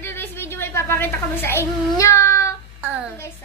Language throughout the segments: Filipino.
today's video, may papakita kami sa inyo. So guys,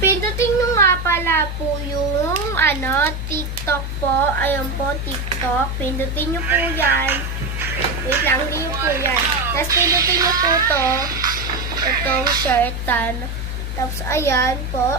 pindutin nyo nga pala po yung TikTok po. Ayun po, TikTok. Pindutin nyo po yan. Wait lang, hindi nyo po yan. Tapos pindutin nyo po to. Itong shirtan. Tapos ayan po.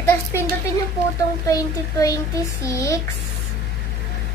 Tapos pindutin nyo po itong 2026.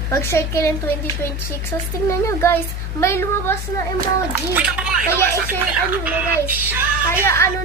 Mag-share kayo ng 2026. So, tingnan nyo guys, may lumabas na emoji. Kaya i-share nyo na guys. Kaya ano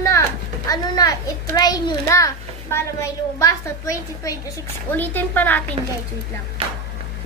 na, i-try nyo na. Para may lumabas na 2026. Ulitin pa natin guys, wait lang.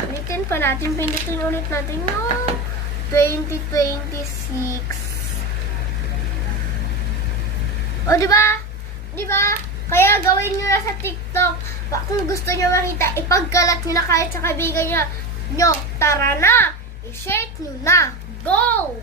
Ulitin pa natin, pindutin ulit natin yung 2026. O, diba? Diba? Kaya gawin nyo na sa TikTok. Kung gusto nyo makita, ipagkalat nyo na kahit sa kaibigan nyo. Tara na! I-share nyo na! Go!